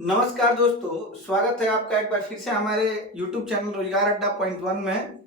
नमस्कार दोस्तों, स्वागत है आपका एक बार फिर से हमारे YouTube चैनल रोजगार अड्डा पॉइंट वन में।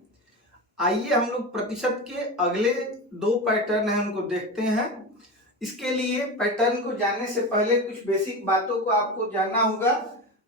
आइए हम लोग प्रतिशत के अगले दो पैटर्न हैं उनको देखते हैं। इसके लिए पैटर्न को जानने से पहले कुछ बेसिक बातों को आपको जानना होगा।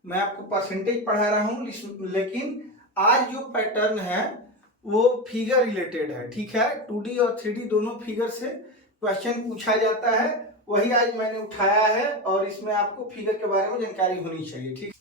मैं आपको परसेंटेज पढ़ा रहा हूँ, लेकिन आज जो पैटर्न है वो फिगर रिलेटेड है। ठीक है, 2D और 3D दोनों फिगर से क्वेश्चन पूछा जाता है, वही आज मैंने उठाया है और इसमें आपको फिगर के बारे में जानकारी होनी चाहिए। ठीक,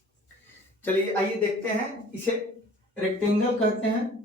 चलिए आइए देखते हैं। इसे रेक्टेंगल कहते हैं,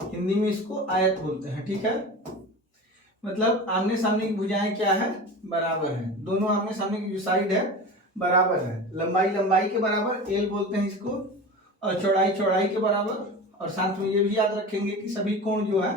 हिंदी में इसको आयत बोलते हैं। ठीक है, मतलब आमने सामने की भुजाएं क्या है, बराबर है। दोनों आमने सामने की जो साइड है बराबर है। लंबाई लंबाई के बराबर एल बोलते हैं इसको, और चौड़ाई चौड़ाई के बराबर। और साथ में ये भी याद रखेंगे कि सभी कोण जो है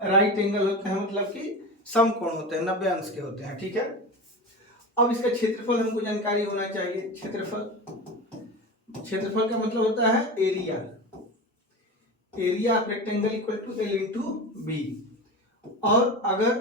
राइट एंगल होते हैं, मतलब कि समकोण होते हैं, 90 अंश के होते हैं। ठीक है, अब इसका क्षेत्रफल हमको जानकारी होना चाहिए। क्षेत्रफल का मतलब होता है area. Area of rectangle equal to L into B. और अगर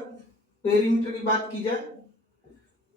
पेरीमीटर की बात की जाए,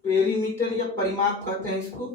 पेरीमीटर या परिमाप कहते हैं इसको,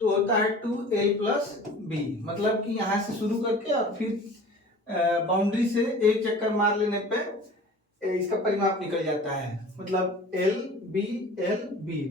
तो होता है 2l प्लस बी। मतलब कि यहां से शुरू करके और फिर बाउंड्री से एक चक्कर मार लेने पे इसका परिमाप निकल जाता है। मतलब एल बी,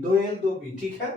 2l 2b। ठीक है,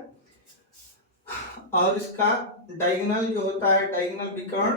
और इसका डायगोनल जो होता है, डायगोनल विकर्ण,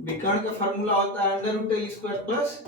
विकर्ण का फार्मूला होता है under root L square plus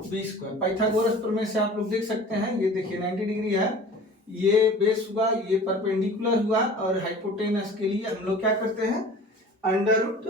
B square. Pythagoras प्रमेय से आप लोग देख सकते हैं, ये देखिए 90 डिग्री है, ये बेस हुआ, ये परपेंडिकुलर हुआ, और हाइपोटेनस के लिए हम लोग क्या करते हैं, under root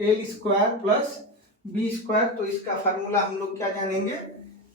L square plus B square. तो इसका फार्मूला हम लोग क्या जानेंगे,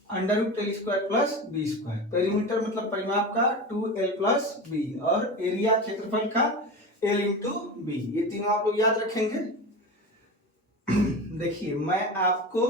under root L square plus B square. Perimeter मतलब परिमाप का 2l प्लस बी, और एरिया क्षेत्रफल का l इंटू बी। ये तीनों आप लोग याद रखेंगे। देखिए, मैं आपको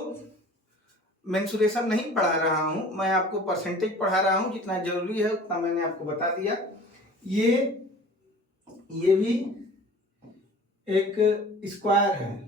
मेंसुरेशन नहीं पढ़ा रहा हूं, मैं आपको परसेंटेज पढ़ा रहा हूं। जितना जरूरी है उतना मैंने आपको बता दिया। ये भी एक स्क्वायर है,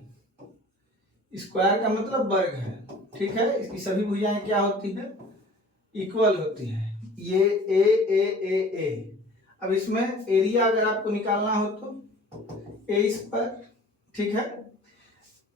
स्क्वायर का मतलब वर्ग है। ठीक है, इसकी सभी भुजाएं क्या होती है, इक्वल होती है। ये ए ए ए ए। अब इसमें एरिया अगर आपको निकालना हो तो ए स्क्वायर। ठीक है,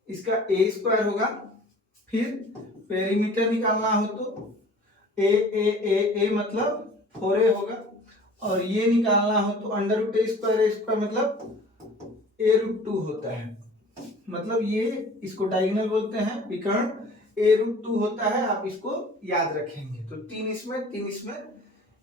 इसका ए स्क्वायर होगा। फिर पेरीमीटर निकालना हो तो ए ए ए ए मतलब 4a होगा। और ये निकालना हो तो अंडर रूट ए स्क्वायर मतलब ए रूट 2 होता है। मतलब ये इसको डायगोनल बोलते हैं, विकर्ण ए रूट 2 होता है। आप इसको याद रखेंगे तो तीन इसमें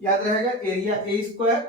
याद रहेगा। एरिया ए स्क्वायर,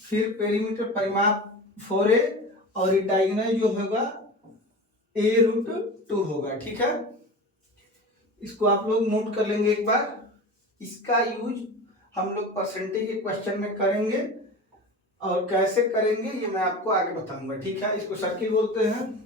फिर पेरीमीटर परिमाप 4a, और डायगोनल जो होगा ए रूट 2 होगा। ठीक है, इसको आप लोग नोट कर लेंगे एक बार। इसका यूज हम लोग परसेंटेज के क्वेश्चन में करेंगे, और कैसे करेंगे ये मैं आपको आगे बताऊंगा। ठीक है, इसको सर्किल बोलते हैं,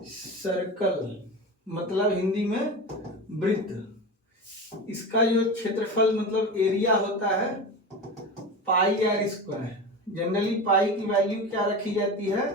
सर्कल मतलब हिंदी में वृत्त। इसका जो क्षेत्रफल मतलब एरिया होता है पाई आर स्क्वायर। जनरली पाई की वैल्यू क्या रखी जाती है,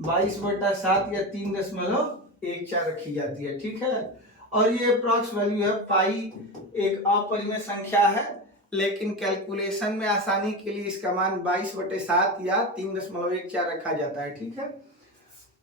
22/7 या 3.14 रखी जाती है। ठीक है, और ये अप्रॉक्स वैल्यू है। पाई एक अपरिमेय संख्या है, लेकिन कैलकुलेशन में आसानी के लिए इसका मान 22/7 या 3.14 रखा जाता है। ठीक है,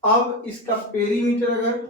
अब इसका पेरीमीटर अगर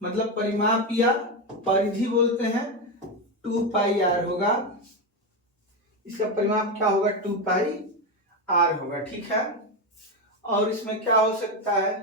मतलब परिमाप या परिधि बोलते हैं, 2πr होगा। इसका परिमाप क्या होगा, 2πr होगा। ठीक है, और इसमें क्या हो सकता है,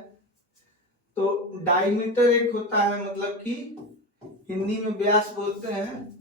तो डायमीटर एक होता है, मतलब कि हिंदी में व्यास बोलते हैं,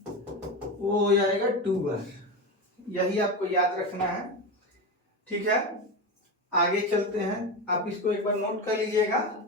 वो हो जाएगा 2r। यही आपको याद रखना है। ठीक है, आगे चलते हैं। आप इसको एक बार नोट कर लीजिएगा,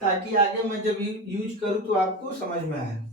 ताकि आगे मैं जब यूज करूं तो आपको समझ में आए।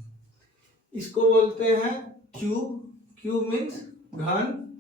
इसको बोलते हैं क्यूब। क्यूब मीन्स घन।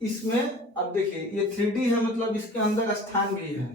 इसमें अब देखिए ये 3D है, मतलब इसके अंदर स्थान भी है।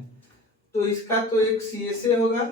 तो इसका तो एक CSA होगा,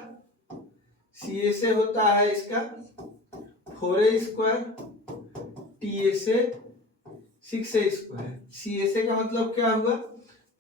CSA होता है इसका 4a square, TSA 6a square. CSA का मतलब क्या हुआ,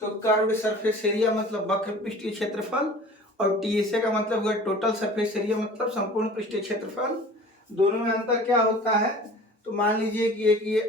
तो कर्व्ड सरफेस एरिया मतलब वक्र पृष्ठीय क्षेत्रफल, और TSA का मतलब हुआ टोटल सरफेस एरिया मतलब संपूर्ण पृष्ठीय क्षेत्रफल। दोनों में अंतर क्या होता है, तो मान लीजिए कि एक ये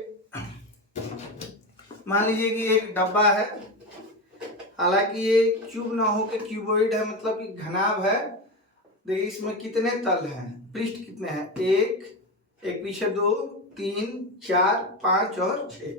मान लीजिए कि एक डब्बा है, हालांकि ये क्यूब ना हो के क्यूबॉइड है, मतलब कि घनाभ है। देखिए इसमें कितने तल हैं, पृष्ठ कितने हैं, एक पीछे 2 3 4 5 और 6।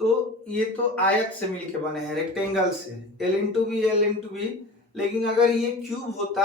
तो ये तो आयत से मिलके बने हैं, रेक्टेंगल से, L इंटू बी। लेकिन अगर ये क्यूब होता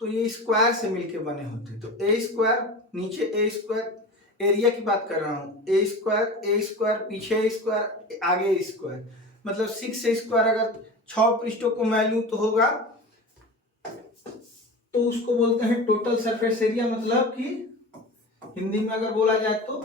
तो ये स्क्वायर से मिलके बने होते। तो ए स्क्वायर, नीचे ए स्क्वायर, एरिया की बात कर रहा हूँ, ए स्क्वायर पीछे ए स्क्वायर आगे ए स्क्वायर, मतलब 6 ए स्क्वायर। अगर 6 पृष्ठों को मैं लूं तो होगा, तो उसको बोलते हैं टोटल सरफेस एरिया, मतलब कि हिंदी में अगर बोला जाए तो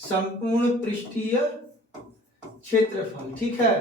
संपूर्ण पृष्ठीय क्षेत्रफल। ठीक है,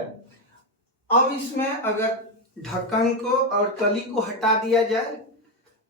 अब इसमें अगर ढक्कन को और तली को हटा दिया जाए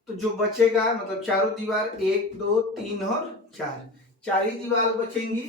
तो जो बचेगा, मतलब चारों दीवार 1 2 3 और 4 ही दीवार बचेंगी,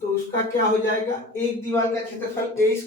तो उसका क्या हो जाएगा, एक दीवार का क्षेत्रफल a²,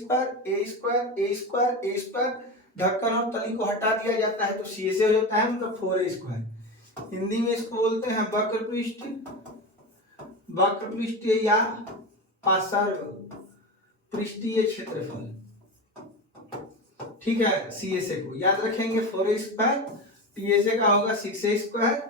ढक्कन और तली को हटा दिया जाता है तो सी से हो जाता है, मतलब 4a²। हिंदी में इसको बोलते हैं वक्रपृष्ठ या पार्श्व पृष्ठीय क्षेत्रफल। ठीक है, CSA को याद रखेंगे 4a², TSA का होगा 6a²,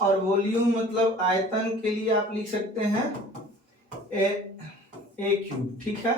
और वॉल्यूम मतलब आयतन के लिए आप लिख सकते हैं a³। ठीक है,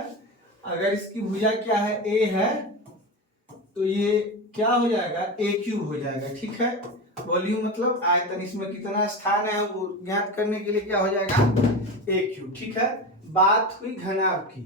अगर इसकी भुजा क्या है, a है, तो ये क्या हो जाएगा, a³ हो जाएगा। ठीक है, वॉल्यूम मतलब आयतन, इसमें कितना स्थान है वो ज्ञात करने के लिए क्या हो जाएगा, a³। ठीक है, बात हुई घनाभ की,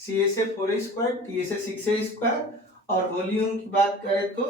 CSA 4a², TSA 6a², और वॉल्यूम की बात करें तो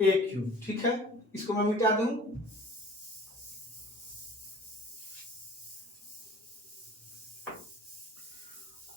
a³। ठीक है, इसको मैं मिटा दूं,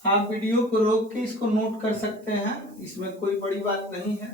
आप वीडियो को रोक के इसको नोट कर सकते हैं, इसमें कोई बड़ी बात नहीं है।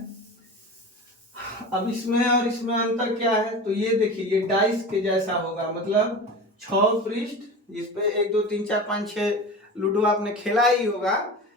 अब इसमें और इसमें अंतर क्या है, तो ये देखिए ये डाइस के जैसा होगा, मतलब 6 पृष्ठ, जिसपे 1 2 3 4 5 6 लूडो आपने खेला ही होगा,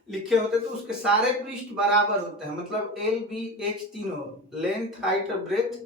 लिखे होते, तो उसके सारे पृष्ठ बराबर होते हैं, मतलब LBH तीनों, लेंथ हाइट और ब्रेथ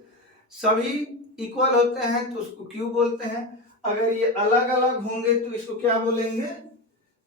सभी इक्वल होते हैं, तो उसको क्यूब बोलते हैं। अगर ये अलग अलग होंगे तो इसको क्या बोलेंगे,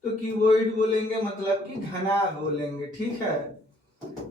तो क्यूबॉइड बोलेंगे, मतलब कि घनाभ बोलेंगे। ठीक है,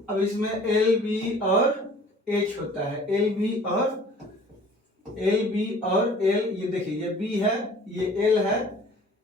अब इसमें LB और H होता है, LB और L, ये देखिए ये B है, ये L है,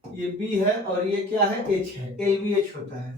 ये B है, और ये क्या है, H है, LBH होता है।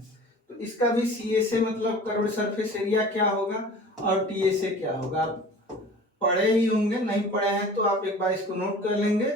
तो इसका भी CSA मतलब कर्व्ड सरफेस एरिया क्या होगा, और TSA क्या होगा, आप पढ़े ही होंगे, नहीं पढ़े हैं तो आप एक बार इसको नोट कर लेंगे।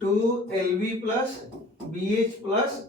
2LB plus BH plus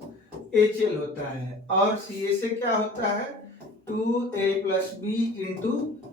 HL होता है, और CSA क्या होता है, 2L plus B into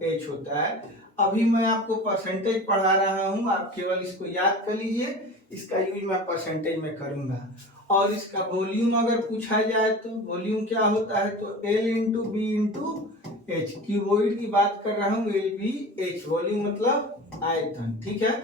H होता है। अभी मैं आपको परसेंटेज पढ़ा रहा हूं, आप केवल इसको याद कर लीजिए, इसका यूज मैं परसेंटेज में करूंगा। और इसका वॉल्यूम अगर पूछा जाए तो वॉल्यूम क्या होता है, तो L into B into H, cuboid की बात कर रहा हूँ, LBH, वॉल्यूम मतलब आयतन। ठीक है,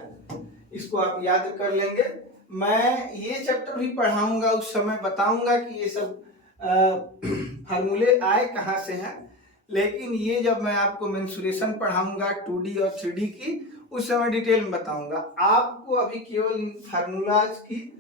इसको आप याद कर लेंगे। मैं ये चैप्टर भी पढ़ाऊंगा, उस समय बताऊंगा कि ये सब फार्मूले आए कहाँ से हैं, लेकिन ये जब मैं आपको मेंसुरेशन पढ़ाऊंगा 2D और 3D की, उस समय डिटेल में बताऊंगा। आपको अभी केवल इन फार्मूलाज की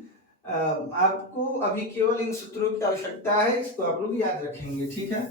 आपको अभी केवल इन सूत्रों की आवश्यकता है, इसको आप लोग याद रखेंगे। ठीक है,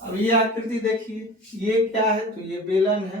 अब ये आकृति देखिए, ये क्या है, तो ये बेलन है।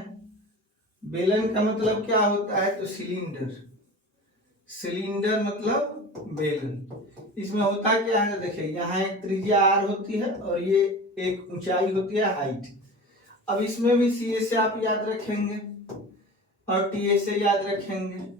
बेलन का मतलब क्या होता है, तो सिलेंडर, सिलेंडर मतलब बेलन। इसमें होता क्या है, देखिए यहाँ एक त्रिज्या R होती है और ये एक ऊंचाई होती है, हाइट। अब इसमें भी CSA आप याद रखेंगे और TSA याद रखेंगे।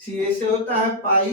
CSA होता है पाई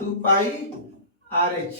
2 पाई RH,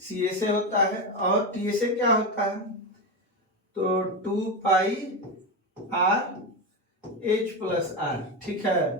CSA होता है, और TSA क्या होता है, तो 2 पाई RH प्लस R। ठीक है,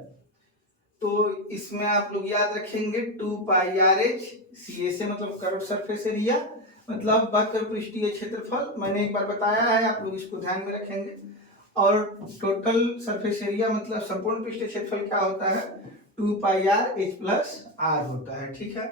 तो इसमें आप लोग याद रखेंगे 2 पाई RH, CSA मतलब कर्व्ड सरफेस एरिया, मतलब वक्र पृष्ठीय क्षेत्रफल, मैंने एक बार बताया है, आप लोग इसको ध्यान में रखेंगे। और टोटल सरफेस एरिया मतलब संपूर्ण पृष्ठीय क्षेत्रफल क्या होता है, 2 पाई RH प्लस R होता है। ठीक है,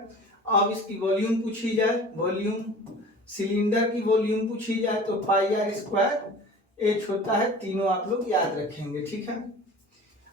अब इसकी वॉल्यूम पूछी जाए, वॉल्यूम सिलेंडर की वॉल्यूम पूछी जाए तो पाई R² H होता है, तीनों आप लोग याद रखेंगे। ठीक है,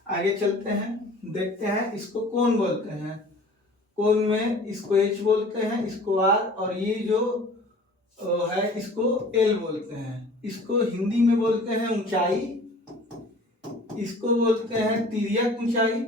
आगे चलते हैं, देखते हैं इसको कोण बोलते हैं। कोण में इसको एच बोलते हैं, इसको आर, और ये जो है इसको एल बोलते हैं। इसको हिंदी में बोलते हैं ऊंचाई, इसको बोलते हैं तिर्यक ऊंचाई,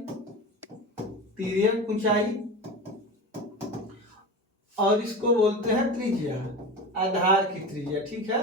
तिर्यक ऊंचाई, और इसको बोलते हैं त्रिज्या, आधार की त्रिज्या। ठीक है।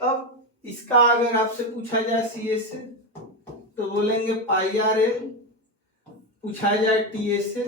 अब इसका अगर आपसे पूछा जाए सी से तो बोलेंगे पाई आर एल, पूछा जाए टी से,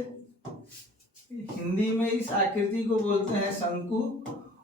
हिंदी में इस आकृति को बोलते हैं शंकु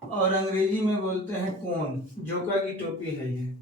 और अंग्रेजी में बोलते हैं कोण, जोकर की टोपी है ये।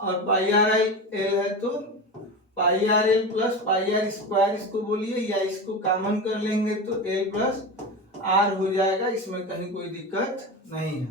और पाई आर एल है तो pi R L plus pi R square इसको बोलिए, या इसको कॉमन कर लेंगे तो एल प्लस आर हो जाएगा, इसमें कहीं कोई दिक्कत नहीं है।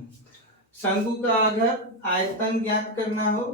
शंकु का अगर आयतन ज्ञात करना हो,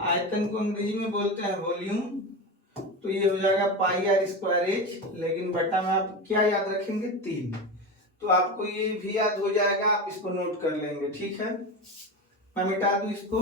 आयतन को अंग्रेजी में बोलते हैं वॉल्यूम, तो ये हो जाएगा पाई आर स्क्वायर एच, लेकिन बटा में आप क्या याद रखेंगे 3, तो आपको ये भी याद हो जाएगा, आप इसको नोट कर लेंगे। ठीक है, मैं मिटा दूं इसको।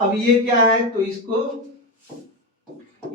अब ये क्या है, तो इसको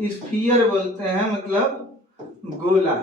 स्फीयर बोलते हैं, मतलब गोला,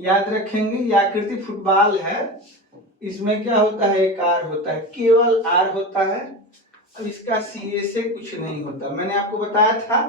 याद रखेंगे। ये आकृति फुटबॉल है, इसमें क्या होता है, एक आर होता है, केवल आर होता है। अब इसका सी से कुछ नहीं होता। मैंने आपको बताया था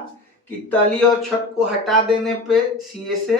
कि तली और छत को हटा देने पे सी से,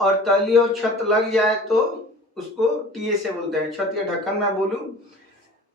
और तली और छत लग जाए तो उसको टी से बोलते हैं, छत या ढक्कन मैं बोलूं।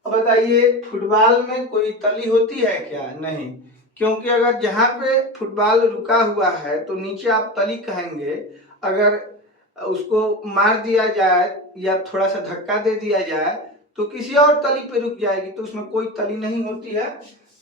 अब बताइए फुटबॉल में कोई तली होती है क्या? नहीं, क्योंकि अगर जहां पे फुटबॉल रुका हुआ है तो नीचे आप तली कहेंगे, अगर उसको मार दिया जाए या थोड़ा सा धक्का दे दिया जाए तो किसी और तली पे रुक जाएगी, तो उसमें कोई तली नहीं होती है।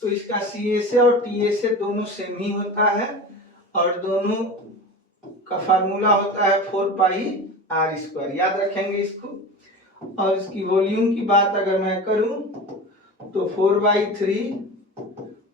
तो इसका सी से और टी से दोनों सेम ही होता है, और दोनों का फार्मूला होता है 4 पाई आर स्क्वायर, याद रखेंगे इसको। और इसकी वॉल्यूम की बात अगर मैं करूं तो 4/3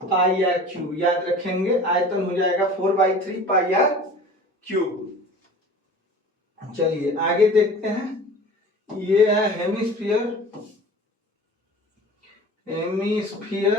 पाई आर क्यूब, याद रखेंगे। आयतन हो जाएगा 4/3 पाई आर क्यूब। चलिए आगे देखते हैं। ये है हेमिस्फीयर, हेमिस्फीयर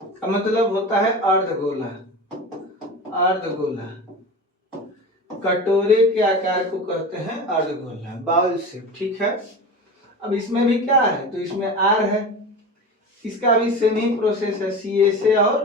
का मतलब होता है अर्धगोला, अर्धगोला, कटोरे के आकार को कहते हैं अर्धगोला, बाउल शेप। ठीक है। अब इसमें भी क्या है, तो इसमें आर है, इसका भी सेम ही प्रोसेस है, सी से और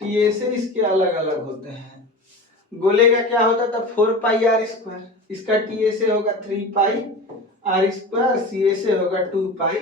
टी से इसके अलग अलग होते हैं। गोले का क्या होता था 4 पाई आर स्क्वायर, इसका टी से होगा 3 पाई आर स्क्वायर, सी से होगा 2 पाई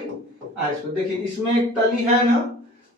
आर स्क्वायर। देखिए इसमें एक तली है ना,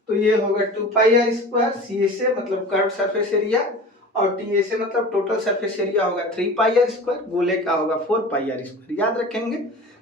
तो ये होगा 2 पाई आर स्क्वायर, सी से मतलब कर्व सरफेस एरिया, और टी से मतलब टोटल सरफेस एरिया होगा 3 पाई आर स्क्वायर, गोले का होगा 4 पाई आर स्क्वायर। याद रखेंगे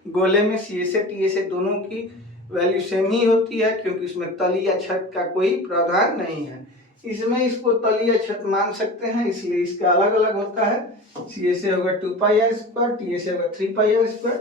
गोले में सी से टी से दोनों की वैल्यू सेम ही होती है, क्योंकि इसमें तली या छत का कोई प्रावधान नहीं है। इसमें इसको तली या छत मान सकते हैं, इसलिए इसका अलग अलग होता है। सी से होगा 2 पाई आर स्क्वायर, टी से होगा 3 पाई आर स्क्वायर।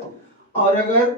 और अगर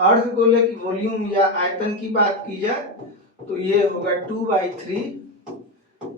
अर्धगोले की वॉल्यूम या आयतन की बात की जाए तो ये होगा 2/3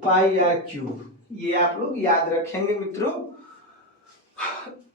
पाई आर क्यूब। ये आप लोग याद रखेंगे मित्रों।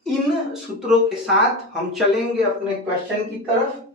इन सूत्रों के साथ हम चलेंगे अपने क्वेश्चन की तरफ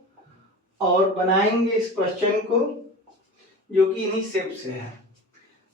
और बनाएंगे इस क्वेश्चन को, जो कि इन्हीं शेप से है।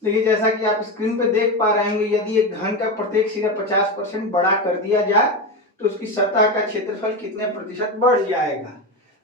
देखिए जैसा कि आप स्क्रीन पे देख पा रहे होंगे, यदि एक घन का प्रत्येक सिरा 50% बड़ा कर दिया जाए तो उसकी सतह का क्षेत्रफल कितने प्रतिशत बढ़ जाएगा।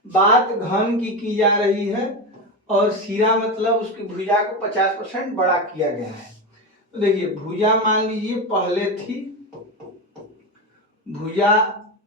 बात घन की जा रही है, और सिरा मतलब उसकी भुजा को 50% बड़ा किया गया है। तो देखिए भुजा मान लीजिए पहले थी, भुजा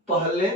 पहले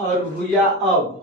और भुजा अब,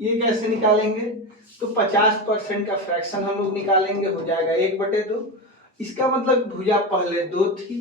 ये कैसे निकालेंगे, तो 50% का फ्रैक्शन हम लोग निकालेंगे, हो जाएगा 1/2। इसका मतलब भुजा पहले 2 थी,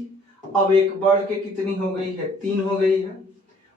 अब एक बढ़ के कितनी हो गई है, 3 हो गई है।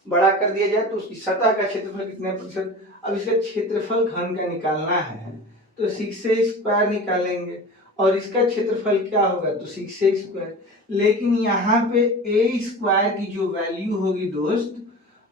बड़ा कर दिया जाए तो उसकी सतह का क्षेत्रफल कितने प्रतिशत। अब इसका क्षेत्रफल घन का निकालना है तो 6a² निकालेंगे, और इसका क्षेत्रफल क्या होगा, तो 6a²। लेकिन यहाँ पे a² की जो वैल्यू होगी दोस्त,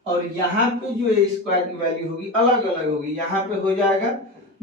और यहाँ पे जो a² की वैल्यू होगी अलग अलग होगी। यहाँ पे हो जाएगा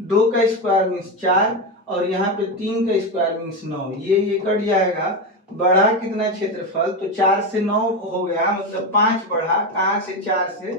2 का स्क्वायर मीन्स 4, और यहाँ पे 3 का स्क्वायर मीन्स 9। ये कट जाएगा, बढ़ा कितना क्षेत्रफल, तो 4 से 9 हो गया, मतलब 5 बढ़ा, कहाँ से 4 से,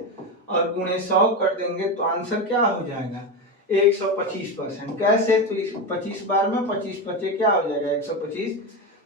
और गुणे 100 कर देंगे तो आंसर क्या हो जाएगा 125%। कैसे? तो इस 25 बार में 25 बचे क्या हो जाएगा 125।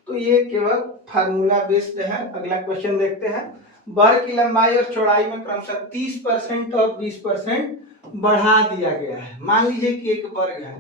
तो ये केवल फार्मूला बेस्ड है। अगला क्वेश्चन देखते हैं। वर्ग की लंबाई और चौड़ाई में क्रमशः 30% और 20% बढ़ा दिया गया है। मान लीजिए कि एक वर्ग है,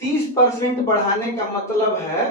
30% बढ़ाने का मतलब है,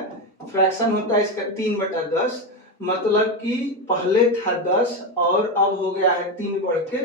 फ्रैक्शन होता है इसका 3/10, मतलब कि पहले था 10 और अब हो गया है 3 बढ़ के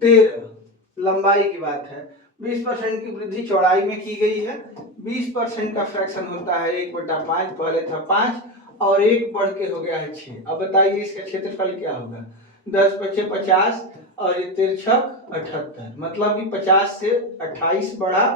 13। लंबाई की बात है। 20% की वृद्धि चौड़ाई में की गई है। 20% का फ्रैक्शन होता है 1/5, पहले था 5 और 1 बढ़ के हो गया है 6। अब बताइए इसका क्षेत्रफल क्या होगा। 10 बचे 50 और ये 13 छक 78, मतलब कि 50 से 28 बढ़ा।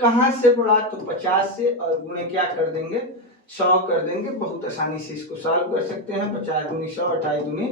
कहां से बढ़ा? तो 50 से, और गुणे क्या कर देंगे 100 कर देंगे। बहुत आसानी से इसको सॉल्व कर सकते हैं। 50 दूनी 100, 28 दूनी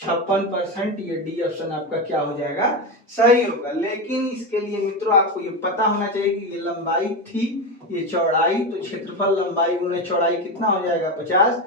56%। ये डी ऑप्शन आपका क्या हो जाएगा, सही होगा। लेकिन इसके लिए मित्रों आपको ये पता होना चाहिए कि ये लंबाई थी, ये चौड़ाई, तो क्षेत्रफल लंबाई गुणे चौड़ाई कितना हो जाएगा 50।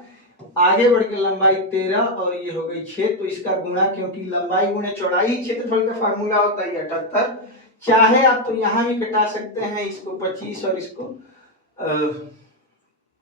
आगे बढ़ के लंबाई 13 और ये हो गई 6, तो इसका गुणा, क्योंकि लंबाई गुणे चौड़ाई ही क्षेत्रफल का फार्मूला होता है 78। चाहे आप तो यहाँ भी कटा सकते हैं इसको 25 और इसको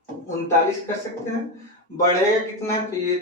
39 कर सकते हैं। बढ़ेगा कितना? तो ये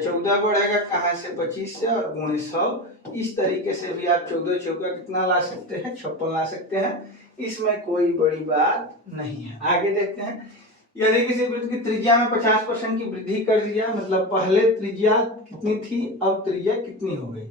14 बढ़ेगा, कहाँ से 25 से, और गुणे 100। इस तरीके से भी आप 14 चौका कितना ला सकते हैं 56 ला सकते हैं। इसमें कोई बड़ी बात नहीं है। आगे देखते हैं। यदि किसी वृत्त की त्रिज्या में 50% की वृद्धि कर दी जाए, मतलब पहले त्रिज्या कितनी थी, अब त्रिज्या कितनी हो गई।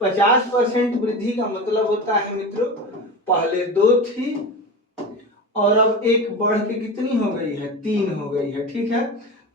50% वृद्धि का मतलब होता है मित्रों, पहले 2 थी और अब 1 बढ़ के कितनी हो गई है 3 हो गई है। ठीक है,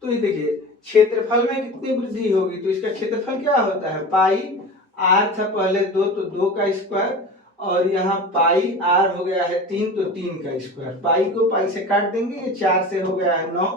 तो ये देखिए क्षेत्रफल में कितनी वृद्धि होगी, तो इसका क्षेत्रफल क्या होता है पाई आर था पहले 2, तो 2 का स्क्वायर, और यहाँ पाई आर हो गया है 3, तो 3 का स्क्वायर। पाई को पाई से काट देंगे, ये 4 से हो गया है 9,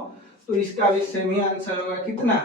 तो इसका भी सेम ही आंसर होगा कितना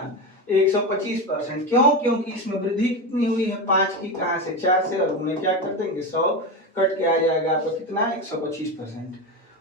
125%। क्यों? क्योंकि इसमें वृद्धि कितनी हुई है 5 की, कहाँ से 4 से, और गुणे क्या कर देंगे 100, कट के आ जाएगा आपका कितना 125%।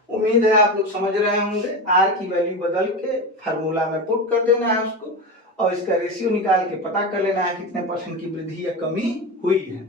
उम्मीद है आप लोग समझ रहे होंगे। आर की वैल्यू बदल के फार्मूला में पुट कर देना है उसको, और इसका रेशियो निकाल के पता कर लेना है कितने परसेंट की वृद्धि या कमी हुई है।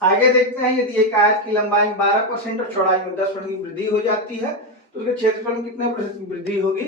आगे देखते हैं। यदि एक आयत की लंबाई में 12% और चौड़ाई में 10% की वृद्धि हो जाती है, तो उसके क्षेत्रफल में कितने परसेंट की वृद्धि होगी।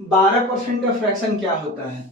12% का फ्रैक्शन क्या होता है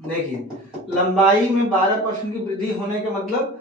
देखिए, लंबाई में 12% की वृद्धि होने का मतलब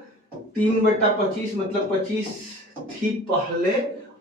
3/25, मतलब 25 थी पहले,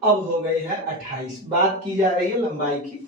अब हो गई है 28। बात की जा रही है लंबाई की।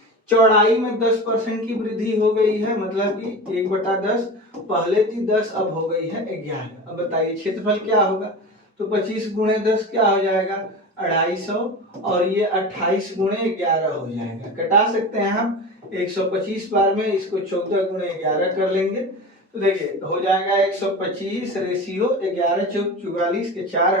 चौड़ाई में 10% की वृद्धि हो गई है, मतलब कि 1/10, पहले थी 10 अब हो गई है 11। अब बताइए क्षेत्रफल क्या होगा। तो 25 गुणे 10 क्या हो जाएगा 250, और ये 28 गुणे 11 हो जाएगा। कटा सकते हैं हम 125 बार में, इसको 14 गुणे 11 कर लेंगे, तो देखिए हो जाएगा 125 रेशियो 11 चौक 44 के 4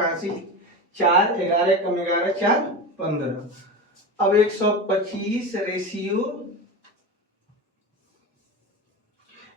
हासिल 4, 11 कम 11 4 15। अब 125 रेशियो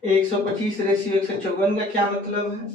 154 का क्या मतलब है,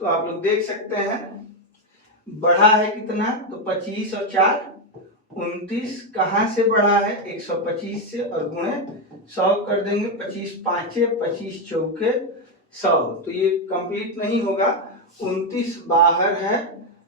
तो आप लोग देख सकते हैं बढ़ा है कितना, तो 25 और 4 29। कहां से बढ़ा है 125 से, और गुणे 100 कर देंगे। 25 पांचे 25 चौके 100, तो ये कंप्लीट नहीं होगा। 29 बाहर है,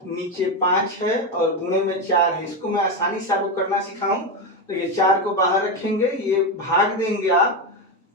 नीचे 5 है, और गुणे में 4 है। इसको मैं आसानी से आपको करना सिखाऊं, तो ये 4 को बाहर रखेंगे, ये भाग देंगे आप,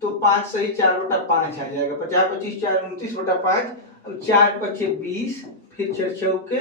तो 5 सही 4/5 आ जाएगा। 50 25 4 29/5, अब 4 बचे 20, फिर 4 चौके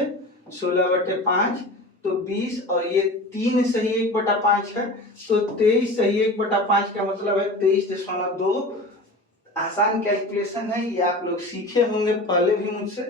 16/5, तो 20, और ये 3 सही 1/5 है, तो 23 सही 1/5 का मतलब है 23.2। आसान कैलकुलेशन है, ये आप लोग सीखे होंगे पहले भी मुझसे।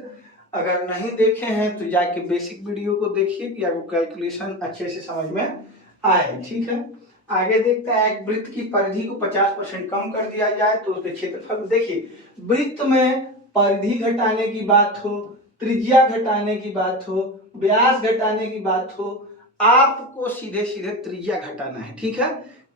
अगर नहीं देखे हैं तो जाके बेसिक वीडियो को देखिए कि आपको कैलकुलेशन अच्छे से समझ में आए। ठीक है, आगे देखते हैं। एक वृत्त की परिधि को 50% कम कर दिया जाए तो उसके क्षेत्रफल। देखिए वृत्त में परिधि घटाने की बात हो, त्रिज्या घटाने की बात हो, व्यास घटाने की बात हो, आपको सीधे सीधे त्रिज्या घटाना है। ठीक है,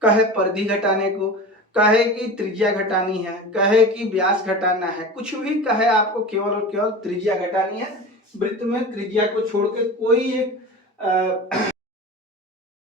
कहे परिधि घटाने को, कहे कि त्रिज्या घटानी है, कहे कि व्यास घटाना है, कुछ भी कहे, आपको केवल और केवल त्रिज्या घटानी है। वृत्त में त्रिज्या को छोड़ के कोई एक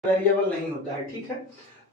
वेरिएबल नहीं होता है। ठीक है,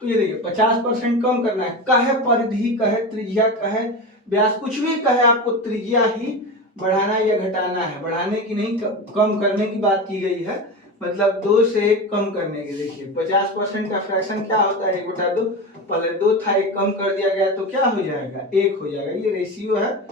तो ये देखिए 50% कम करना है, कहे परिधि, कहे त्रिज्या, कहे व्यास, कुछ भी कहे, आपको त्रिज्या ही बढ़ाना या घटाना है। बढ़ाने की नहीं, कम करने की बात की गई है। मतलब 2 से 1 कम करने के। देखिए 50% का फ्रैक्शन क्या होता है, 1/2। पहले 2 था, 1 कम कर दिया गया तो क्या हो जाएगा, 1 हो जाएगा। ये रेशियो है,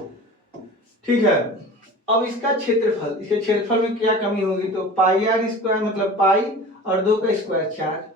ठीक है। अब इसका क्षेत्रफल, इसके क्षेत्रफल में क्या कमी होगी, तो पाई आर स्क्वायर मतलब पाई और 2 का स्क्वायर 4,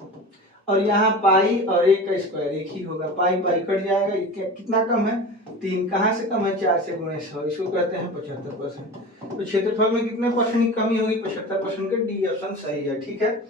और यहाँ पाई और 1 का स्क्वायर 1 ही होगा। पाई पाई कट जाएगा, कितना कम है, 3। कहाँ से कम है, 4 से गुणे 100, इसको कहते हैं 75%। तो क्षेत्रफल में कितने परसेंट की कमी होगी, 75% का। डी ऑप्शन सही है, ठीक है।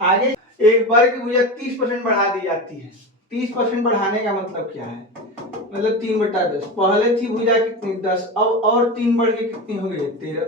आगे एक वर्ग की भुजा 30% बढ़ा दी जाती है। 30% बढ़ाने का मतलब क्या है, मतलब 3/10। पहले थी भुजा कितनी, 10, अब और 3 बढ़ के कितनी हो गई, 13।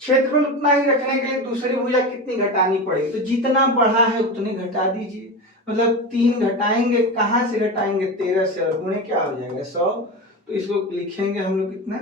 क्षेत्रफल उतना ही रखने के लिए दूसरी भुजा कितनी घटानी पड़ेगी, तो जितना बढ़ा है उतने घटा दीजिए। मतलब 3 घटाएंगे, कहाँ से घटाएंगे, 13 से, और गुणे क्या हो जाएगा, 100। तो इसको लिखेंगे हम लोग कितना,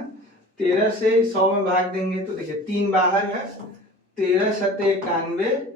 13 से 100 में भाग देंगे तो देखिए 3 बाहर है, 13 सते 91,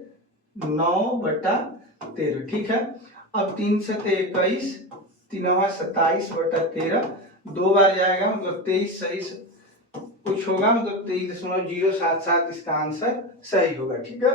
9/13, ठीक है। अब 3 सते 21, 3 27/13, 2 बार जाएगा मतलब 23 सही कुछ होगा, मतलब 23.077 इसका आंसर सही होगा, ठीक है।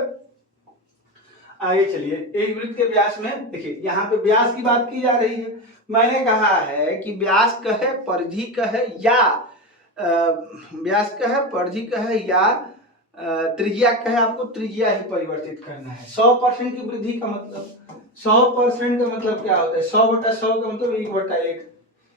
आगे चलिए, एक वृत्त के व्यास में देखिए, यहाँ पे व्यास की बात की जा रही है। मैंने कहा है कि व्यास कहे, परिधि कहे या व्यास कहे, परिधि कहे या त्रिज्या कहे, आपको त्रिज्या ही परिवर्तित करना है। 100% की वृद्धि का मतलब, 100% का मतलब क्या होता है, 100/100 का मतलब 1/1,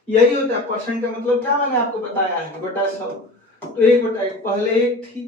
यही होता है। परसेंट का मतलब क्या मैंने आपको बताया है, बटा 100। तो 1/1, पहले 1 थी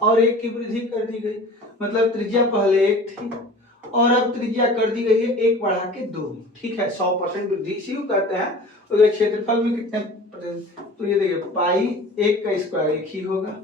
और 1 की वृद्धि कर दी गई, मतलब त्रिज्या पहले 1 थी और अब त्रिज्या कर दी गई है 1 बढ़ा के 2, ठीक है। 100% वृद्धि इसी को कहते हैं। और ये क्षेत्रफल में कितने, तो ये देखिए पाई 1 का स्क्वायर 1 ही होगा,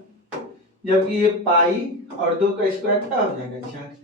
जबकि ये पाई और 2 का स्क्वायर क्या हो जाएगा, 4।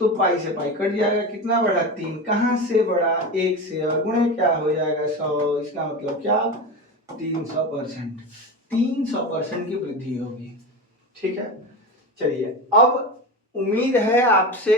तो पाई से पाई कट जाएगा, कितना बढ़ा, 3। कहाँ से बढ़ा, 1 से, और गुणे क्या हो जाएगा, 100। इसका मतलब क्या, 300%, 300% की वृद्धि होगी, ठीक है। चलिए, अब उम्मीद है आपसे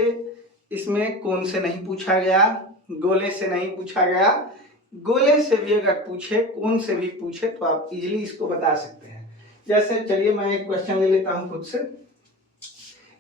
इसमें कौन से नहीं पूछा गया, गोले से नहीं पूछा गया। गोले से भी अगर पूछे, कौन से भी पूछे तो आप इजीली इसको बता सकते हैं। जैसे चलिए मैं एक क्वेश्चन ले लेता हूं खुद से,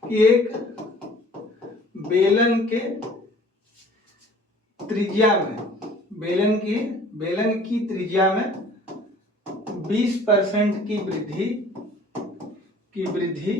कि एक बेलन के त्रिज्या में, बेलन की त्रिज्या में 20% की वृद्धि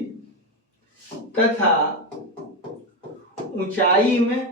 तथा ऊंचाई में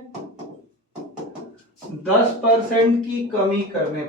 10% की कमी करने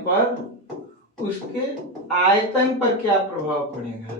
पर उसके आयतन पर क्या प्रभाव पड़ेगा,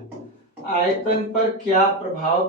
आयतन पर क्या प्रभाव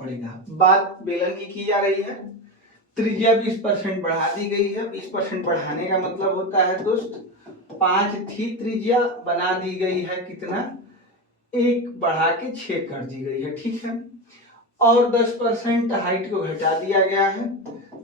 पड़ेगा। बात बेलन की जा रही है, त्रिज्या 20% बढ़ा दी गई है। 20% बढ़ाने का मतलब होता है दोस्त, 5 थी त्रिज्या, बना दी गई है कितना, 1 बढ़ा के 6 कर दी गई है, ठीक है। और 10% हाइट को घटा दिया गया है।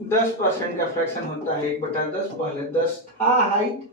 10% का फ्रैक्शन होता है 1/10, पहले 10 था हाइट,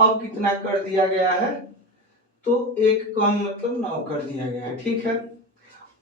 अब कितना कर दिया गया है, तो 1 कम मतलब 9 कर दिया गया है, ठीक है।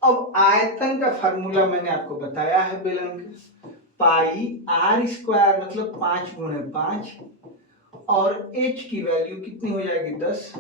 अब आयतन का फार्मूला मैंने आपको बताया है बेलन का, पाई आर स्क्वायर मतलब 5x5, और h की वैल्यू कितनी हो जाएगी, 10।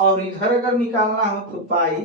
और इधर अगर निकालना हो तो पाई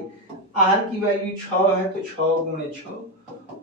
r की वैल्यू 6 है तो 6x6,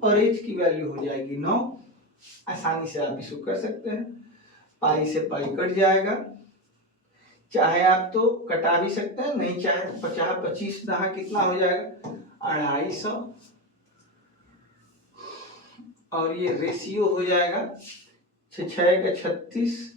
और h की वैल्यू हो जाएगी 9। आसानी से आप इसको कर सकते हैं, पाई से पाई कट जाएगा। चाहे आप तो कटा भी सकते हैं, नहीं चाहे 50 25 यहाँ कितना हो जाएगा, 250, और ये रेशियो हो जाएगा 6 का 36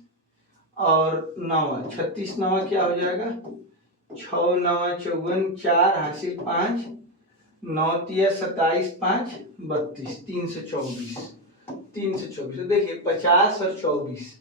और 9 36 9 क्या हो जाएगा, 6 9 54, 4 हासिल 5, 9 27 5 32, 324। तो देखिए 50 और 24,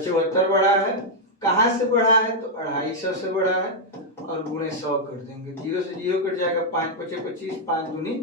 74 बढ़ा है। कहाँ से बढ़ा है, तो 250 से बढ़ा है, और गुणे 100 कर देंगे, 0 से 0 कट जाएगा, 5 5 25, 5 दूनी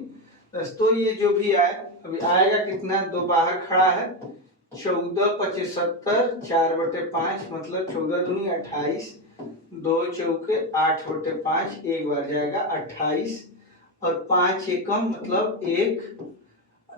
10। तो ये जो भी आए, अभी आएगा कितना, 2 बाहर खड़ा है, 14 75, 4/5 मतलब 14 दूनी 28, 2 चौके 8/5, 1 बार जाएगा 28, और 5 एकम मतलब 1,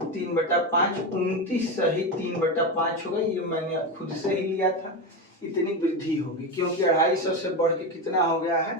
3/5, 29 सही 3/5 होगा। ये मैंने खुद से ही लिया था, इतनी वृद्धि होगी, क्योंकि 250 से बढ़ के कितना हो गया है,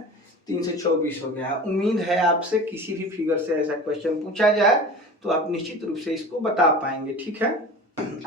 324 हो गया है। उम्मीद है आपसे किसी भी फिगर से ऐसा क्वेश्चन पूछा जाए तो आप निश्चित रूप से इसको बता पाएंगे। ठीक है,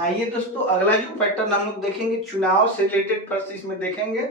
आइए दोस्तों अगला जो पैटर्न हम लोग देखेंगे चुनाव से रिलेटेड प्रश्न इसमें देखेंगे।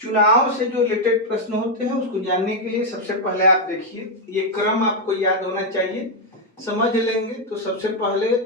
चुनाव से जो रिलेटेड प्रश्न होते हैं उसको जानने के लिए सबसे पहले आप देखिए, ये क्रम आपको याद होना चाहिए, समझ लेंगे तो सबसे पहले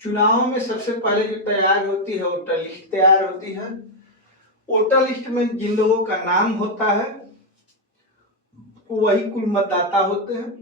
चुनाव में सबसे पहले जो तैयार होती है वोटर लिस्ट तैयार होती है। वोटर लिस्ट में जिन लोगों का नाम होता है वही कुल मतदाता होते हैं।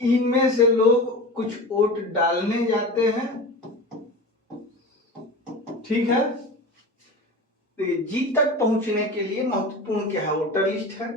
इनमें से लोग कुछ वोट डालने जाते हैं, ठीक है। तो ये जीत तक पहुंचने के लिए महत्वपूर्ण क्या है, वोटर लिस्ट है।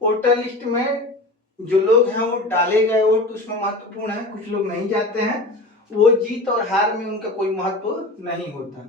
वोटर लिस्ट में जो लोग हैं वो डाले गए वोट उसमें महत्वपूर्ण है, कुछ लोग नहीं जाते हैं, वो जीत और हार में उनका कोई महत्व नहीं होता।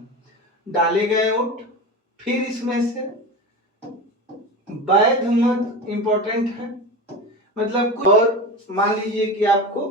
डाले गए वोट, फिर इसमें से वैध मत इंपॉर्टेंट है, मतलब और मान लीजिए कि आपको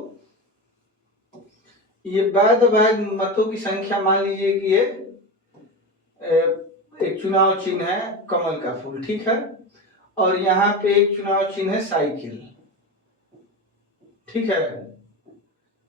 ये वैध मतों की संख्या मान लीजिए कि ये एक चुनाव चिन्ह है कमल का फूल, ठीक है, और यहाँ पे एक चुनाव चिन्ह है साइकिल, ठीक है,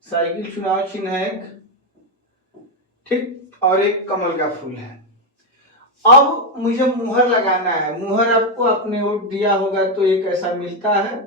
साइकिल चुनाव चिन्ह है एक, ठीक, और एक कमल का फूल है। अब मुझे मुहर लगाना है, मुहर आपको आपने वोट दिया होगा तो एक ऐसा मिलता है,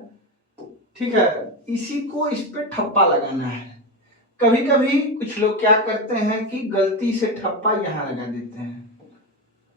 ठीक है, इसी को इस पे ठप्पा लगाना है। कभी कभी कुछ लोग क्या करते हैं कि गलती से ठप्पा यहाँ लगा देते हैं।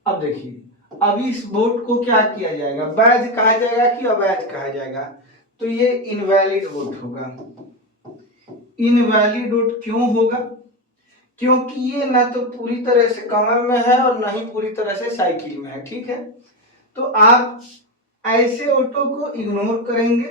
अब देखिए, अब इस वोट को क्या किया जाएगा, वैध कहा जाएगा कि अवैध कहा जाएगा, तो ये इनवैलिड वोट होगा। इनवैलिड वोट क्यों होगा, क्योंकि ये ना तो पूरी तरह से कमल में है और ना ही पूरी तरह से साइकिल में है, ठीक है। तो आप ऐसे वोटों को इग्नोर करेंगे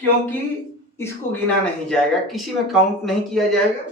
क्योंकि इसको गिना नहीं जाएगा, किसी में काउंट नहीं किया जाएगा।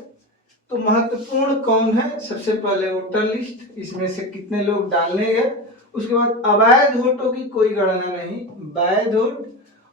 तो महत्वपूर्ण कौन है, सबसे पहले वोटर लिस्ट, इसमें से कितने लोग डालने गए, उसके बाद अवैध वोटों की कोई गणना नहीं, वैध वोट,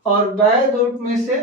और वैध वोट में से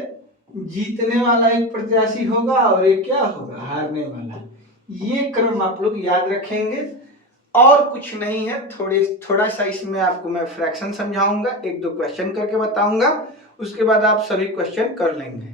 जीतने वाला एक प्रत्याशी होगा और एक क्या होगा, हारने वाला। ये क्रम आप लोग याद रखेंगे और कुछ नहीं है। थोड़ा सा इसमें आपको मैं फ्रैक्शन समझाऊंगा, एक दो क्वेश्चन करके बताऊंगा, उसके बाद आप सभी क्वेश्चन कर लेंगे।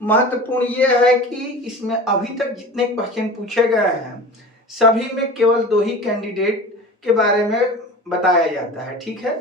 महत्वपूर्ण ये है कि इसमें अभी तक जितने क्वेश्चन पूछे गए हैं सभी में केवल 2 ही कैंडिडेट के बारे में बताया जाता है, ठीक है,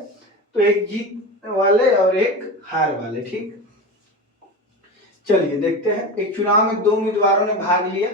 तो एक जीत वाले और एक हार वाले, ठीक। चलिए देखते हैं, एक चुनाव में 2 उम्मीदवारों ने भाग लिया,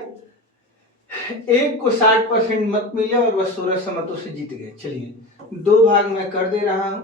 एक को 60% मत मिले और वह 1600 मतों से जीत गए। चलिए 2 भाग मैं कर दे रहा हूं,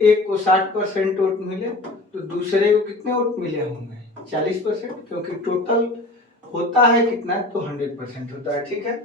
एक को 60% वोट मिले तो दूसरे को कितने वोट मिले होंगे, 40%, क्योंकि टोटल होता है कितना, तो 100% होता है, ठीक है।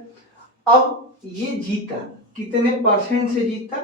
अब ये जीता कितने परसेंट से जीता,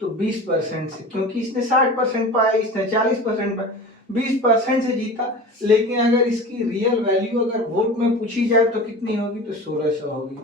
तो 20% से, क्योंकि इसने 60% पाया, इसने 40% पाया, 20% से जीता। लेकिन अगर इसकी रियल वैल्यू अगर वोट में पूछी जाए तो कितनी होगी, तो 1600 होगी,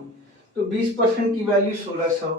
तो 20% की वैल्यू 1600।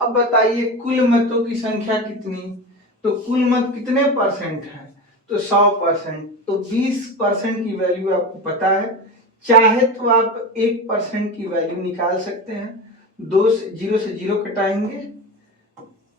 अब बताइए कुल मतों की संख्या कितनी, तो कुल मत कितने परसेंट है, तो 100%, तो 20% की वैल्यू आपको पता है, चाहे तो आप 1% की वैल्यू निकाल सकते हैं, 2 से 0 कटाएंगे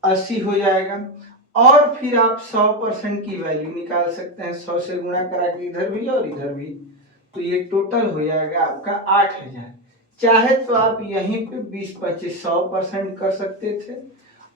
80 हो जाएगा, और फिर आप 100% की वैल्यू निकाल सकते हैं, 100 से गुणा करा के इधर भी और इधर भी, तो ये टोटल हो जाएगा आपका 8000। चाहे तो आप यहीं पे 20-25 100% कर सकते थे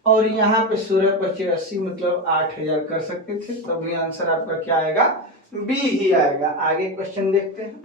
और यहाँ पे 16-25 80 मतलब 8000 कर सकते थे, तभी आंसर आपका क्या आएगा, बी ही आएगा। आगे क्वेश्चन देखते हैं।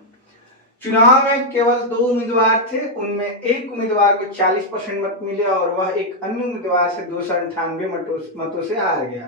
चुनाव में केवल 2 उम्मीदवार थे, उनमें एक उम्मीदवार को 40% मत मिले और वह एक अन्य उम्मीदवार से 298 मतों से हार गया।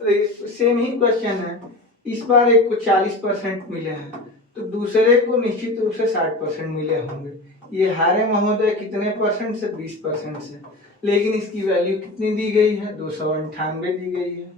तो सेम ही क्वेश्चन है, इस बार एक को 40% मिले हैं तो दूसरे को निश्चित रूप से 60% मिले होंगे। ये हारे महोदय कितने परसेंट से, 20% से, लेकिन इसकी वैल्यू कितनी दी गई है, 298 दी गई है।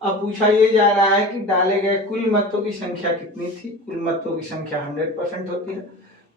अब पूछा ये जा रहा है कि डाले गए कुल मतों की संख्या कितनी थी, कुल मतों की संख्या 100% होती है,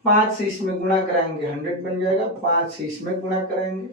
5 से इसमें गुणा कराएंगे 100 बन जाएगा, 5 से इसमें गुणा करेंगे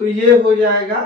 तो ये हो जाएगा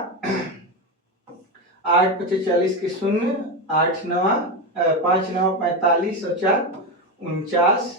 8 × 40 के 0, 8 9 5 9 45 और 4 49,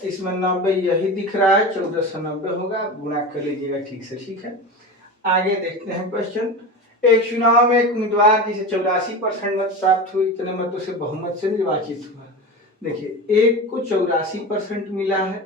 इसमें 90 यही दिख रहा है, 1490 होगा, गुणा कर लीजिएगा ठीक से, ठीक है। आगे देखते हैं क्वेश्चन। एक चुनाव में एक उम्मीदवार जिसे 84% मत प्राप्त हुए, इतने मतों से बहुमत से निर्वाचित हुआ। देखिए एक को 84% मिला है,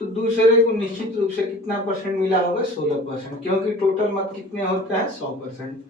तो दूसरे को निश्चित रूप से कितना परसेंट मिला होगा? 16%, क्योंकि टोटल मत कितने होते हैं? 100%।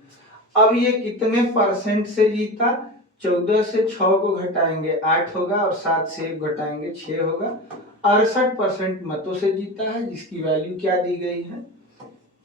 अब ये कितने परसेंट से जीता? 14 से 6 को घटाएंगे 8 होगा, और 7 से 1 घटाएंगे 6 होगा। 68% मतों से जीता है, जिसकी वैल्यू क्या दी गई है?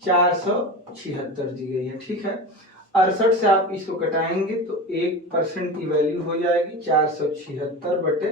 476 दी गई है। ठीक है, 68 से आप इसको घटाएंगे तो 1% की वैल्यू हो जाएगी 476 बटे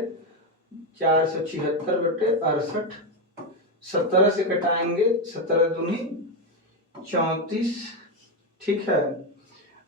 68। 17 से घटाएंगे 17 दूनी 34। ठीक है,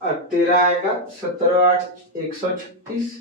और 13 आएगा, 17 8 136,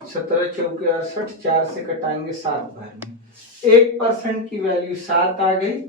17 चौके 68, 4 से कटाएंगे 7 बार में 1% की वैल्यू 7 आ गई।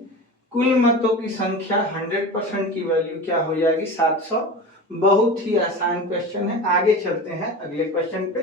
कुल मतों की संख्या 100% की वैल्यू क्या हो जाएगी? 700। बहुत ही आसान क्वेश्चन है। आगे चलते हैं अगले क्वेश्चन पे।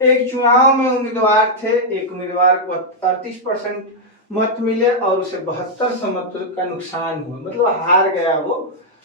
एक चुनाव में उम्मीदवार थे, एक उम्मीदवार को 38% मत मिले और उसे 7200 मत का नुकसान हुआ, मतलब हार गया वो।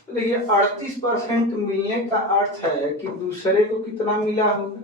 तो देखिए 38% मिलने का अर्थ है कि दूसरे को कितना मिला होगा?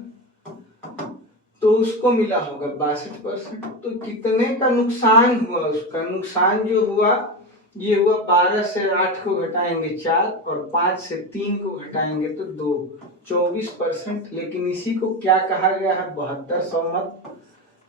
तो उसको मिला होगा 62%। तो कितने का नुकसान हुआ? उसका नुकसान जो हुआ ये हुआ 12 से 8 को घटाएंगे 4, और 5 से 3 को घटाएंगे तो 2, 24%। लेकिन इसी को क्या कहा गया है? 7200 मत।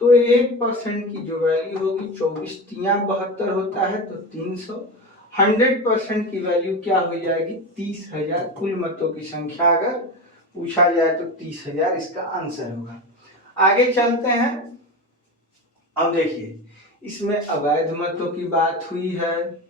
तो 1% की जो वैल्यू होगी 24 तिया 72 होता है, तो 300। 100% की वैल्यू क्या हो जाएगी? 30,000। कुल मतों की संख्या अगर पूछा जाए तो 30,000 इसका आंसर होगा। आगे चलते हैं। अब देखिए इसमें अवैध मतों की बात हुई है,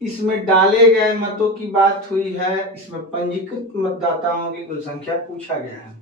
इसमें डाले गए मतों की बात हुई है, इसमें पंजीकृत मतदाताओं की कुल संख्या पूछा गया है।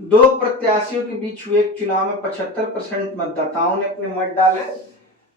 दो प्रत्याशियों के बीच हुए एक चुनाव में 75% मतदाताओं ने अपने मत डाले।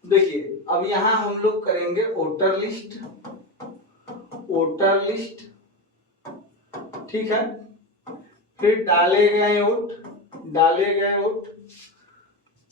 देखिए अब यहां हम लोग करेंगे वोटर लिस्ट। ठीक है, फिर डाले गए वोट।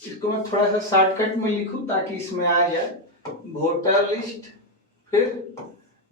इसको मैं थोड़ा सा शॉर्टकट में लिखूं ताकि इसमें आ जाए। वोटर लिस्ट, फिर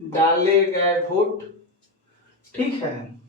डाले गए वोट। ठीक है,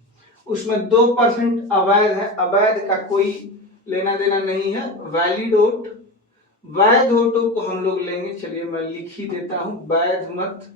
उसमें 2% अवैध है, अवैध का कोई लेना देना नहीं है। वैलिड वोट, वैध वोटों को हम लोग लेंगे। चलिए मैं लिख ही देता हूं, वैध मत।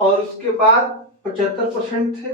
और उसके बाद 75% थे,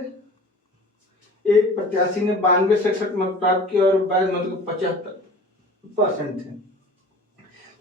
एक प्रत्याशी ने 92 से 61 मत प्राप्त किया, और वैध मत को 75% थे।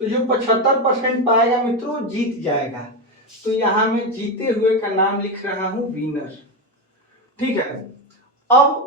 तो जो 75% पाएगा मित्रों जीत जाएगा। तो यहां मैं जीते हुए का नाम लिख रहा हूं विनर। ठीक है, अब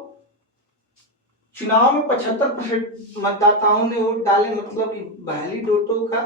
चुनाव में 75% मतदाताओं ने वोट डाले, मतलब कि वैलिड वोटों का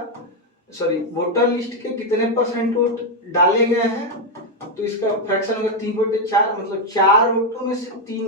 वोटर लिस्ट के कितने परसेंट वोट डाले गए हैं? तो इसका फ्रैक्शन होगा 3/4, मतलब 4 वोटों में से 3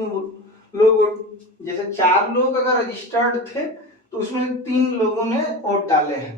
लोग, जैसे 4 लोग अगर रजिस्टर्ड थे तो उसमें से 3 लोगों ने वोट डाले हैं।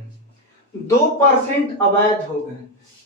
2% अवैध हो गए,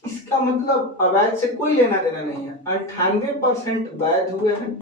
इसका मतलब अवैध से कोई लेना देना नहीं है। 98% वैध हुए हैं,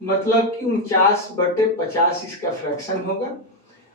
मतलब कि 49/50 इसका फ्रैक्शन होगा।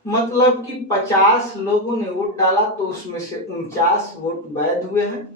मतलब कि 50 लोगों ने वोट डाला तो उसमें से 49 वोट वैध हुए हैं।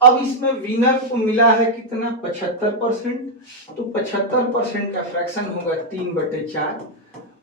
अब इसमें विनर को मिला है कितना? 75%। तो 75% का फ्रैक्शन होगा 3/4।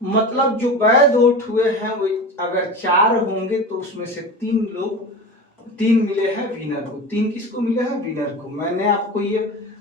मतलब जो वैध वोट हुए हैं वो अगर 4 होंगे तो उसमें से 3 मिले हैं विनर को। 3 किसको मिले हैं? विनर को। मैंने आपको ये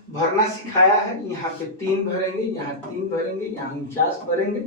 भरना सिखाया है। यहाँ पे 3 भरेंगे, यहाँ 3 भरेंगे, यहाँ 49 भरेंगे,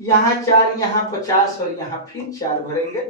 यहाँ 4, यहाँ 50 और यहाँ फिर 4 भरेंगे।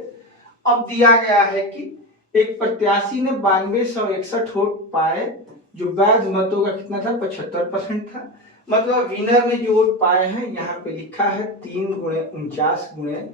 अब दिया गया है कि एक प्रत्याशी ने 9261 वोट पाए, जो वैध मतों का कितना था? 75% था। मतलब विनर ने जो वोट पाए हैं यहाँ पे लिखा है 3 गुणे 49 गुणे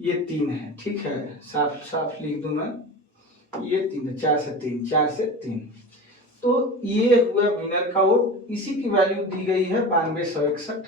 ये 3 है। ठीक है, साफ साफ लिख दूं मैं, ये 3 है, 4 से 3। तो ये हुआ विनर का वोट। इसी की वैल्यू दी गई है 9261।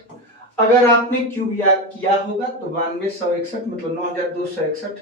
अगर आपने क्यूब याद किया होगा तो 9261 मतलब 9261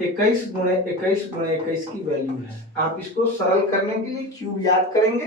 21 गुणे 21 गुणे 21 की वैल्यू है। आप इसको सरल करने के लिए क्यूब याद करेंगे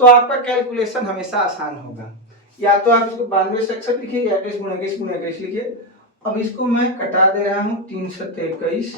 तो आपका कैलकुलेशन हमेशा आसान होगा। या तो आप इसको 9261 लिखिए या 21 गुणे 21 गुणे 21 लिखिए। अब इसको मैं कटा दे रहा हूं, 3 7 21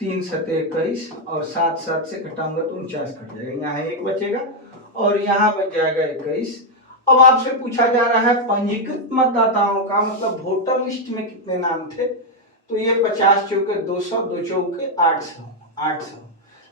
3 सते 21 और 7 7 से घटाऊंगा तो 49 कट जाएगा, यहाँ 1 बचेगा और यहाँ बच जाएगा 21। अब आपसे पूछा जा रहा है पंजीकृत मतदाताओं का मतलब वोटर लिस्ट में कितने नाम थे, तो ये 50 चौके 200, 2 चौके 800,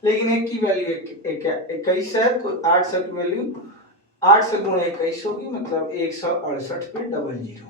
लेकिन एक की वैल्यू 21 है तो 800 की वैल्यू 800 गुणे 21 होगी, मतलब 168 पे 00।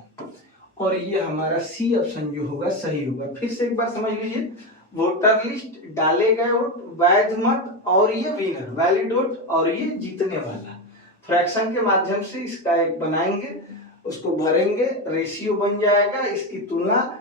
और ये हमारा सी ऑप्शन जो होगा सही होगा। फिर से एक बार समझ लीजिए, वोटर लिस्ट, डाले गए वोट, वैध मत और ये विनर वैलिड वोट और ये जीतने वाला, फ्रैक्शन के माध्यम से इसका एक बनाएंगे, उसको भरेंगे, रेशियो बन जाएगा, इसकी तुलना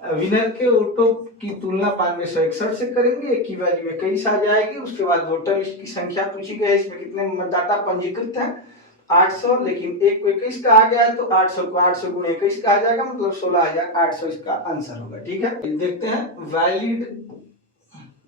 विनर के वोटों की तुलना 9561 से करेंगे, एक की वैल्यू 21 आ जाएगी। उसके बाद वोटर लिस्ट की संख्या पूछी गई, इसमें कितने मतदाता पंजीकृत हैं 800, लेकिन एक को 21 का आ गया है तो 800 को 800 गुणे 21 का आ जाएगा, मतलब 16800 इसका आंसर होगा। ठीक है, देखते हैं वैलिड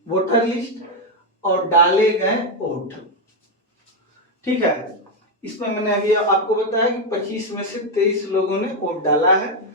वोटर लिस्ट और डाले गए वोट। ठीक है, इसमें मैंने अभी आपको बताया कि 25 में से 23 लोगों ने वोट डाला है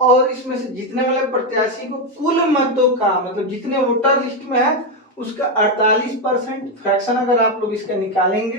और इसमें से जीतने वाले प्रत्याशी को कुल मतों का मतलब जितने वोटर लिस्ट में है उसका 48% फ्रैक्शन अगर आप लोग इसका निकालेंगे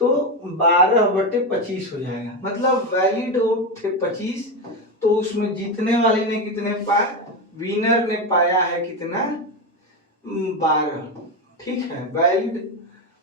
तो 12/25 हो जाएगा, मतलब वैलिड वोट थे 25 तो उसमें जीतने वाले ने कितने पाए, विनर ने पाया है कितना 12। ठीक है,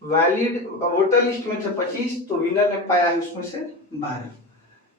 वैलिड वोटर लिस्ट में थे 25 तो विनर ने पाया है उसमें से 12।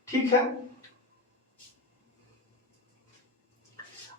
ठीक है,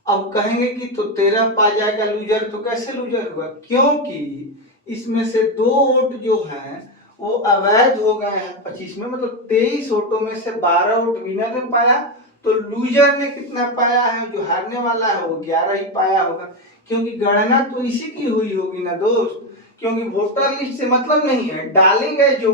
अब कहेंगे कि तो 13 पा जाएगा लूजर, तो कैसे लूजर हुआ, क्योंकि इसमें से 2 वोट जो हैं वो अवैध हो गए हैं 25 में, मतलब 23 वोटों में से 12 वोट विनर ने पाया तो लूजर ने कितना पाया है, जो हारने वाला है वो 11 ही पाया होगा, क्योंकि गणना तो इसी की हुई होगी ना दोस्त, क्योंकि वोटर लिस्ट से मतलब नहीं है, डाले गए जो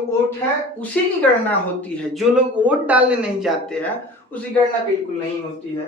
वोट है उसी की गणना होती है, जो लोग वोट डालने नहीं जाते हैं उसकी गणना बिल्कुल नहीं होती है।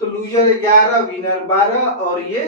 तो लूजर 11 विनर 12 और ये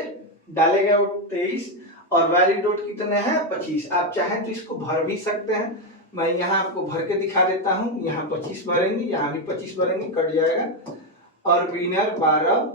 डाले गए वोट 23 और वैलिड वोट कितने हैं 25। आप चाहें तो इसको भर भी सकते हैं, मैं यहाँ आपको भर के दिखा देता हूँ, यहाँ 25 भरेंगे, यहाँ भी 25 भरेंगे, कट जाएगा और विनर 12,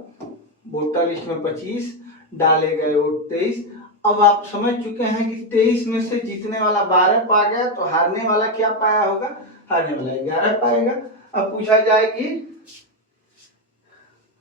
वोटर लिस्ट में 25, डाले गए वोट 23। अब आप समझ चुके हैं कि 23 में से जीतने वाला 12 पा गया तो हारने वाला क्या पाया होगा, हारने वाला 11 पाएगा। अब पूछा जाए कि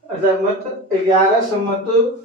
11 सम्मतों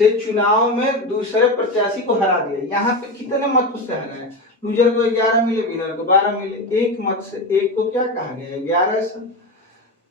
से चुनाव में दूसरे प्रत्याशी को हरा दिया, यहाँ पे कितने मत उससे हरा है, लूजर को 11 मिले, विनर को 12 मिले, एक मत से, एक को क्या कहा गया 11 से,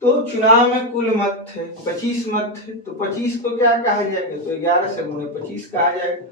तो चुनाव में कुल मत थे 25 मत थे तो 25 को क्या कहा जाएगा, तो 11 से गुणे 25 कहा जाएगा,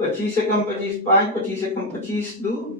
25 से कम 25 5, 25 से कम 25 2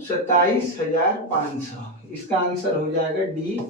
27,500, इसका आंसर हो जाएगा डी।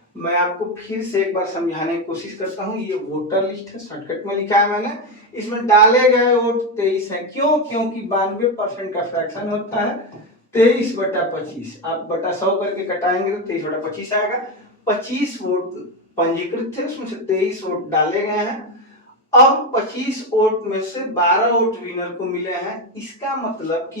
मैं आपको फिर से एक बार समझाने की कोशिश करता हूँ, ये वोटर लिस्ट है, शॉर्टकट में लिखा है मैंने, इसमें डाले गए वोट 23 है, क्यों, क्योंकि 92% का फ्रैक्शन होता है 23/25, आप बटा 100 करके कटाएंगे तो 23/25 आएगा। 25 वोट पंजीकृत थे, उसमें से 23 वोट डाले गए हैं, अब 25 वोट में से 12 वोट विनर को मिले हैं, इसका मतलब कि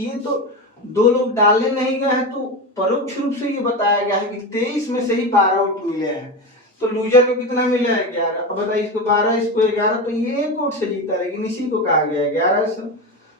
ये तो 2 लोग डाले नहीं गए हैं, तो परोक्ष रूप से ये बताया गया है कि 23 में से ही 12 वोट मिले हैं, तो लूजर को कितना मिला है 11। अब बताइए, इसको 12 इसको 11, तो ये एक वोट से जीता, लेकिन इसी को कहा गया है 11 से,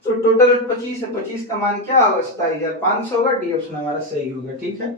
तो टोटल 25 है, 25 का मान क्या होगा 27,500 होगा, डी ऑप्शन हमारा सही होगा। ठीक है,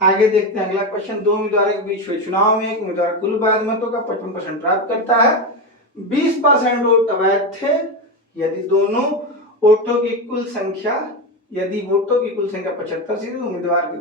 आगे देखते हैं अगला क्वेश्चन, 2 उम्मीदवारों के बीच हुए चुनाव में एक उम्मीदवार कुल वैध मतों का 55% प्राप्त करता है, 20% वोट अवैध थे, यदि दोनों वोटों की कुल संख्या 75 सीधे उम्मीदवार की,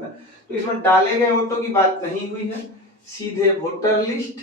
तो इसमें डाले गए वोटों की बात नहीं हुई है, सीधे वोटर लिस्ट,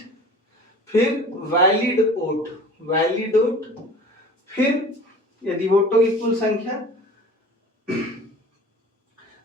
फिर वैलिड वोट, फिर यदि वोटों की कुल संख्या,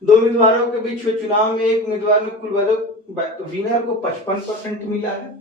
2 उम्मीदवारों के बीच हुए चुनाव में एक उम्मीदवार में कुल वोट, विनर को 55% मिला है,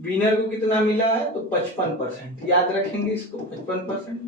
विनर को कितना मिला है तो 55%, याद रखेंगे इसको 55%,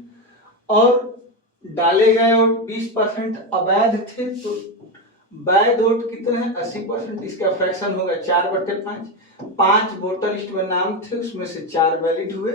और डाले गए वोट 20% अवैध थे, तो वैध वोट कितने हैं 80%, इसका फ्रैक्शन होगा 4/5, 5 वोटर लिस्ट में नाम थे उसमें से 4 वैलिड हुए,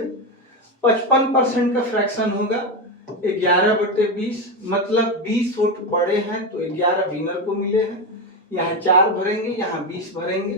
55% का फ्रैक्शन होगा 11/20, मतलब 20 वोट पड़े हैं तो 11 विनर को मिले हैं, यहाँ 4 भरेंगे, यहाँ 20 भरेंगे,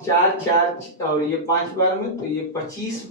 4 4 और ये 5 बार में, तो ये 25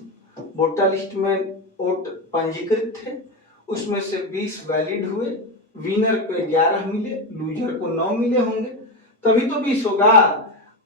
वोटर लिस्ट में वोट पंजीकृत थे, उसमें से 20 वैलिड हुए, विनर को 11 मिले, लूजर को 9 मिले होंगे, तभी तो 20 होगा।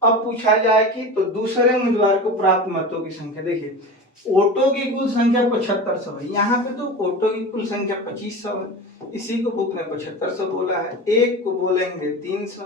अब पूछा जाए कि तो दूसरे उम्मीदवार को प्राप्त मतों की संख्या, देखिए वोटों की कुल संख्या 7500 है, यहाँ पे तो वोटों की कुल संख्या 2500 है, इसी को बुक में 7500 बोला है, एक को बोलेंगे 300।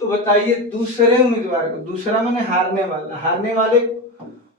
तो बताइए दूसरे उम्मीदवार को, दूसरा माने हारने वाला, हारने वाले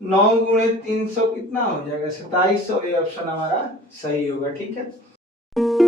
9 × 300 कितना हो जाएगा, 2700। ये ऑप्शन हमारा सही होगा। ठीक है।